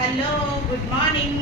Hello good morning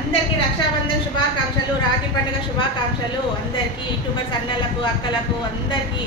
అందరికీ రక్షాబంధన్ శుభాకాంక్షలు, రాఖీ పండుగ శుభాకాంక్షలు. అందరికీ యూట్యూబర్స్ అన్నలకు అక్కలకు అందరికీ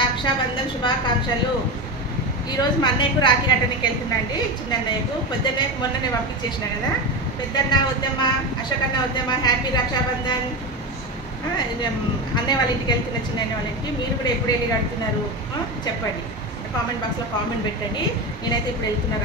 రక్షాబంధన్ శుభాకాంక్షలు. ఈరోజు మా అన్నయ్యకు రాఖీ కట్టడానికి వెళ్తున్నాండి. చిన్న అన్నయ్యకు పెద్దన్నయ్యకు మొన్ననే పంపించేసిన కదా. పెద్దన్న వద్దమ్మా, అశోకన్న వద్దమ్మా, హ్యాపీ రక్షాబంధన్. అన్నయ్య వాళ్ళ ఇంటికి వెళ్తున్న చిన్న అన్నయ్య వాళ్ళ ఇంటికి. మీరు కూడా ఎప్పుడు వెళ్ళి కడుతున్నారు చెప్పండి, కామెంట్ బాక్స్లో కామెంట్ పెట్టండి. నేనైతే ఇప్పుడు వెళ్తున్నా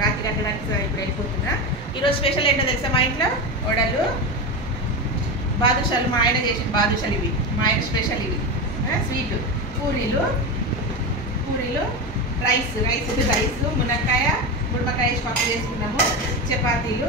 రాఖీ కట్టడానికి, ఇప్పుడు వెళ్ళిపోతున్నా. ఈరోజు స్పెషల్ ఏంటో తెలుసా, మా ఇంట్లో వడలు బాదుషాలు, మా ఆయన చేసిన బాదుషాలు ఇవి, మా ఆయన స్పెషల్ ఇవి. స్వీట్ పూరీలు రైస్ మునక్కాయ మునక్కాయ వేసి పప్పు చేసుకున్నాము, చపాతీలు.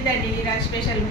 ఇదండి ఈరోజు స్పెషల్.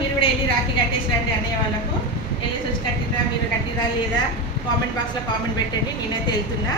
మీరు కూడా వెళ్ళి రాఖీ కట్టేసి రండి అనే వాళ్ళకు. వెళ్ళేసి వచ్చి కట్టినా, మీరు కట్టిరా లేదా కామెంట్ బాక్స్లో కామెంట్ పెట్టండి. నేనైతే వెళ్తున్నా.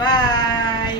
బాయ్,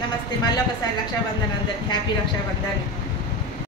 నమస్తే. మళ్ళీ ఒకసారి రక్షాబంధన్ అందరికి హ్యాపీ రక్షాబంధన్.